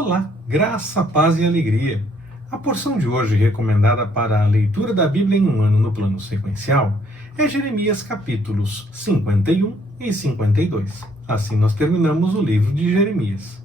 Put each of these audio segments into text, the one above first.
Olá, graça, paz e alegria. A porção de hoje recomendada para a leitura da Bíblia em um ano no plano sequencial é Jeremias capítulos 51 e 52. Assim nós terminamos o livro de Jeremias.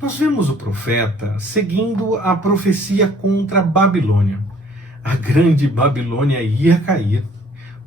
Nós vemos o profeta seguindo a profecia contra a Babilônia. A grande Babilônia ia cair.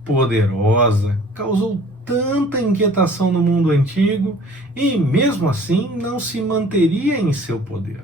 Poderosa, causou tanta inquietação no mundo antigo e, mesmo assim, não se manteria em seu poder,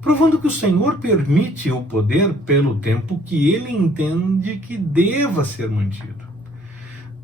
provando que o Senhor permite o poder pelo tempo que ele entende que deva ser mantido.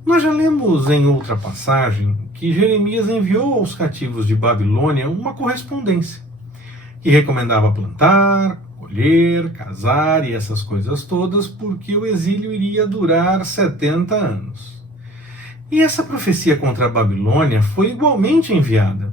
Nós já lemos em outra passagem que Jeremias enviou aos cativos de Babilônia uma correspondência que recomendava plantar, colher, casar e essas coisas todas, porque o exílio iria durar 70 anos. E essa profecia contra a Babilônia foi igualmente enviada.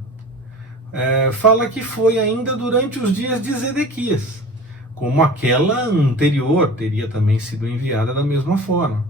Fala que foi ainda durante os dias de Zedequias, como aquela anterior teria também sido enviada da mesma forma.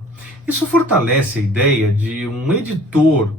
Isso fortalece a ideia de um editor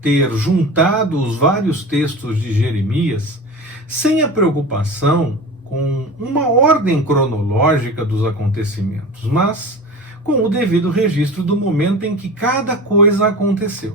ter juntado os vários textos de Jeremias sem a preocupação com uma ordem cronológica dos acontecimentos, mas com o devido registro do momento em que cada coisa aconteceu.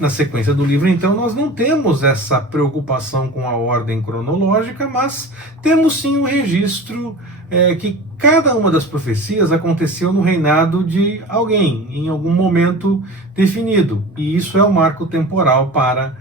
Na sequência do livro, então, nós não temos essa preocupação com a ordem cronológica, mas temos sim o registro que cada uma das profecias aconteceu no reinado de alguém, em algum momento definido. E isso é o marco temporal para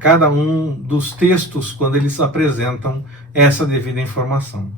cada um dos textos, quando eles apresentam essa devida informação.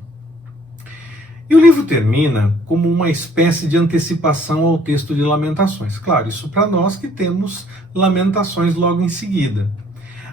E o livro termina como uma espécie de antecipação ao texto de Lamentações. Claro, isso para nós que temos Lamentações logo em seguida.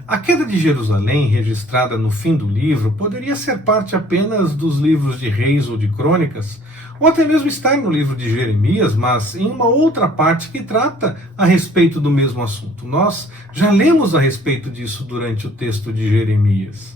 A queda de Jerusalém, registrada no fim do livro, poderia ser parte apenas dos livros de Reis ou de Crônicas, ou até mesmo estar no livro de Jeremias, mas em uma outra parte que trata a respeito do mesmo assunto. Nós já lemos a respeito disso durante o texto de Jeremias.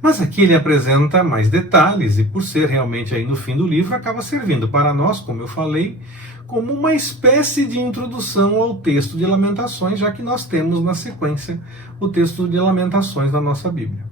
Mas aqui ele apresenta mais detalhes e, por ser realmente aí no fim do livro, acaba servindo para nós, como eu falei, como uma espécie de introdução ao texto de Lamentações, já que nós temos na sequência o texto de Lamentações na nossa Bíblia.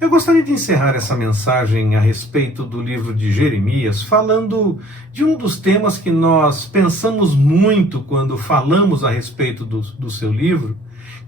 Eu gostaria de encerrar essa mensagem a respeito do livro de Jeremias falando de um dos temas que nós pensamos muito quando falamos a respeito do seu livro,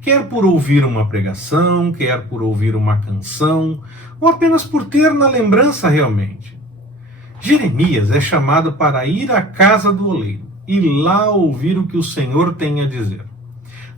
quer por ouvir uma pregação, quer por ouvir uma canção, ou apenas por ter na lembrança realmente. Jeremias é chamado para ir à casa do oleiro e lá ouvir o que o Senhor tem a dizer.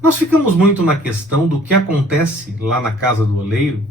Nós ficamos muito na questão do que acontece lá na casa do oleiro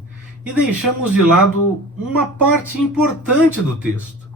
e deixamos de lado uma parte importante do texto.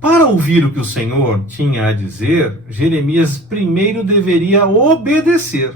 Para ouvir o que o Senhor tinha a dizer, Jeremias primeiro deveria obedecer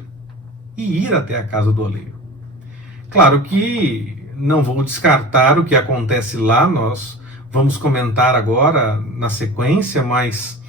e ir até a casa do oleiro. Claro que não vou descartar o que acontece lá, nós vamos comentar agora na sequência, mas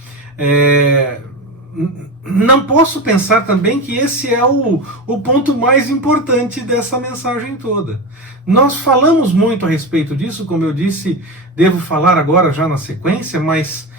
não posso pensar também que esse é o ponto mais importante dessa mensagem toda. Nós falamos muito a respeito disso, como eu disse, devo falar agora já na sequência, mas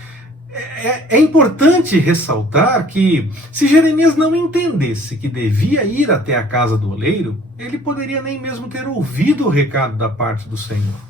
é importante ressaltar que se Jeremias não entendesse que devia ir até a casa do oleiro, ele poderia nem mesmo ter ouvido o recado da parte do Senhor.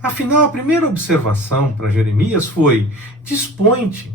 Afinal, a primeira observação para Jeremias foi: dispõe-te,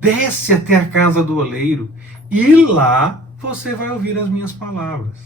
desce até a casa do oleiro e lá você vai ouvir as minhas palavras.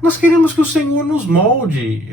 Nós queremos que o Senhor nos molde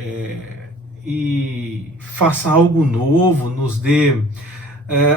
e faça algo novo, nos dê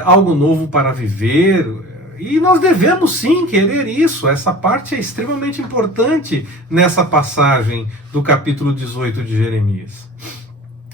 algo novo para viver, e nós devemos sim querer isso. Essa parte é extremamente importante nessa passagem do capítulo 18 de Jeremias.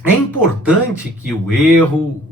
É importante que o erro,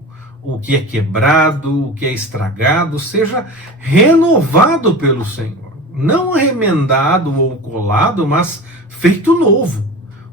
o que é quebrado, o que é estragado, seja renovado pelo Senhor. Não remendado ou colado, mas feito novo,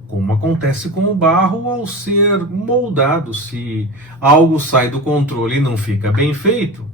como acontece com o barro ao ser moldado. Se algo sai do controle e não fica bem feito,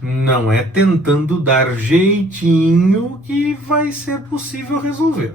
não é tentando dar jeitinho que vai ser possível resolver.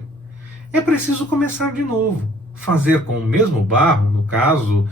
É preciso começar de novo, fazer com o mesmo barro, no caso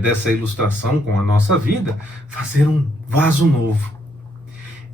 dessa ilustração com a nossa vida, fazer um vaso novo.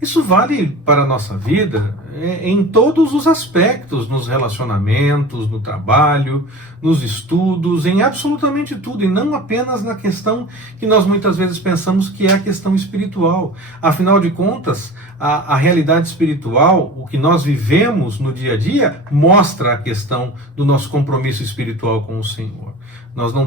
Isso vale para a nossa vida em todos os aspectos, nos relacionamentos, no trabalho, nos estudos, em absolutamente tudo, e não apenas na questão que nós muitas vezes pensamos que é a questão espiritual. Afinal de contas, a realidade espiritual, o que nós vivemos no dia a dia, mostra a questão do nosso compromisso espiritual com o Senhor. Nós não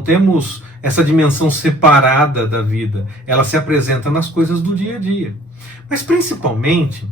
temos essa dimensão separada da vida, ela se apresenta nas coisas do dia a dia. Mas principalmente,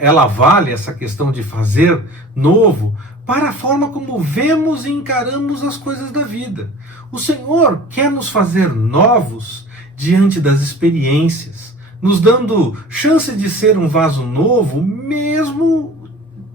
ela vale essa questão de fazer novo para a forma como vemos e encaramos as coisas da vida. O Senhor quer nos fazer novos diante das experiências, nos dando chance de ser um vaso novo, mesmo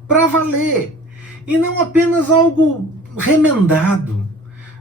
para valer, e não apenas algo remendado.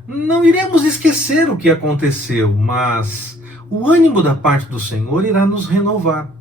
Não iremos esquecer o que aconteceu, mas o ânimo da parte do Senhor irá nos renovar.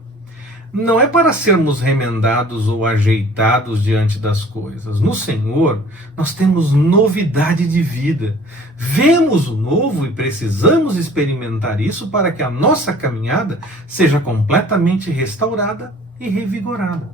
Não é para sermos remendados ou ajeitados diante das coisas. No Senhor, nós temos novidade de vida. Vemos o novo e precisamos experimentar isso para que a nossa caminhada seja completamente restaurada e revigorada.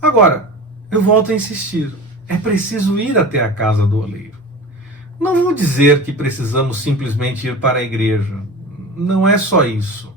Agora, eu volto a insistir. É preciso ir até a casa do oleiro. Não vou dizer que precisamos simplesmente ir para a igreja. Não é só isso.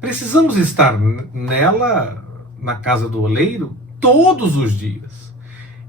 Precisamos estar nela, na casa do oleiro, todos os dias.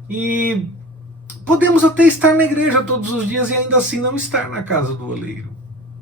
E podemos até estar na igreja todos os dias e ainda assim não estar na casa do oleiro.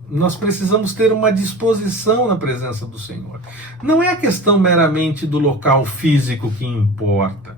Nós precisamos ter uma disposição na presença do Senhor. Não é a questão meramente do local físico que importa,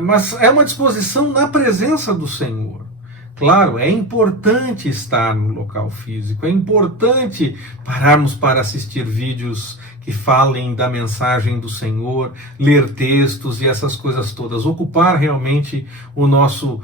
mas é uma disposição na presença do Senhor. Claro, é importante estar no local físico, é importante pararmos para assistir vídeos que falem da mensagem do Senhor, ler textos e essas coisas todas, ocupar realmente o nosso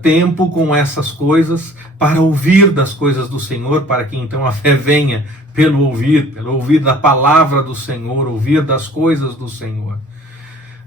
tempo com essas coisas, para ouvir das coisas do Senhor, para que então a fé venha pelo ouvir da palavra do Senhor, ouvir das coisas do Senhor.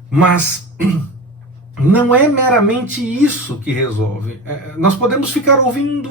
Mas não é meramente isso que resolve. Nós podemos ficar ouvindo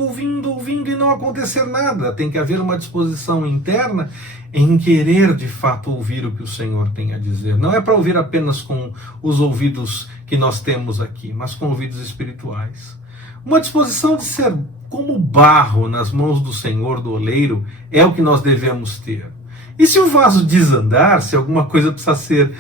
e não acontecer nada. Tem que haver uma disposição interna em querer de fato ouvir o que o Senhor tem a dizer. Não é para ouvir apenas com os ouvidos que nós temos aqui, mas com ouvidos espirituais. Uma disposição de ser como barro nas mãos do Senhor, do oleiro, é o que nós devemos ter. E se o vaso desandar, se alguma coisa precisa ser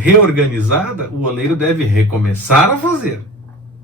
reorganizada, o oleiro deve recomeçar a fazer,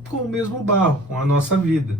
com o mesmo barro, com a nossa vida.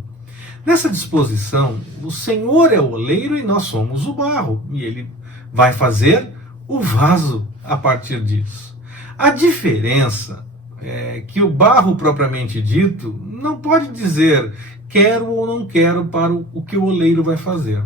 Nessa disposição, o Senhor é o oleiro e nós somos o barro, e Ele vai fazer o vaso a partir disso. A diferença é que o barro propriamente dito não pode dizer quero ou não quero para o que o oleiro vai fazer.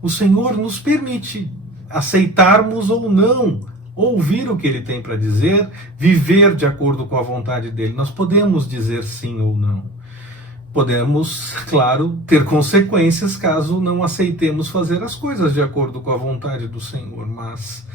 O Senhor nos permite aceitarmos ou não, ouvir o que Ele tem para dizer, viver de acordo com a vontade dEle. Nós podemos dizer sim ou não. Podemos, claro, ter consequências caso não aceitemos fazer as coisas de acordo com a vontade do Senhor, mas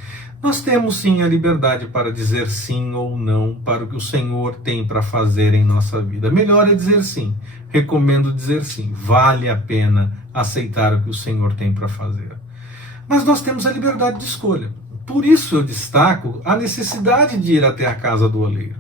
nós temos sim a liberdade para dizer sim ou não para o que o Senhor tem para fazer em nossa vida. Melhor é dizer sim. Recomendo dizer sim. Vale a pena aceitar o que o Senhor tem para fazer. Mas nós temos a liberdade de escolha. Por isso eu destaco a necessidade de ir até a casa do oleiro.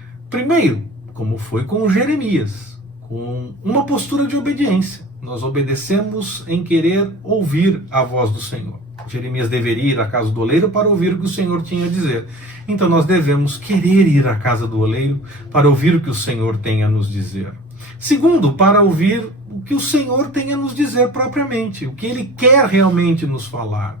Primeiro, como foi com Jeremias, com uma postura de obediência. Nós obedecemos em querer ouvir a voz do Senhor. Jeremias deveria ir à casa do oleiro para ouvir o que o Senhor tinha a dizer. Então nós devemos querer ir à casa do oleiro para ouvir o que o Senhor tem a nos dizer. Segundo, para ouvir o que o Senhor tem a nos dizer propriamente, o que Ele quer realmente nos falar.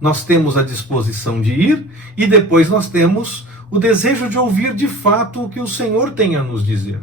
Nós temos a disposição de ir e depois nós temos o desejo de ouvir de fato o que o Senhor tem a nos dizer.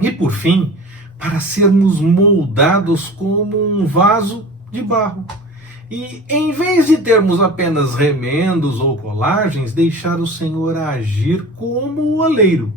E por fim, para sermos moldados como um vaso de barro. E em vez de termos apenas remendos ou colagens, deixar o Senhor agir como o oleiro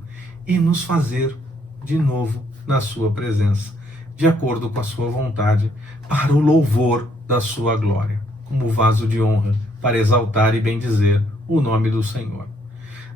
e nos fazer de novo na sua presença, de acordo com a sua vontade, para o louvor da sua glória, como vaso de honra, para exaltar e bendizer o nome do Senhor.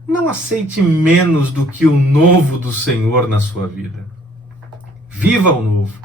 Não aceite menos do que o novo do Senhor na sua vida. Viva o novo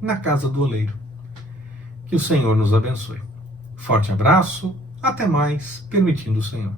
na casa do oleiro. Que o Senhor nos abençoe. Forte abraço Até mais, permitindo o Senhor.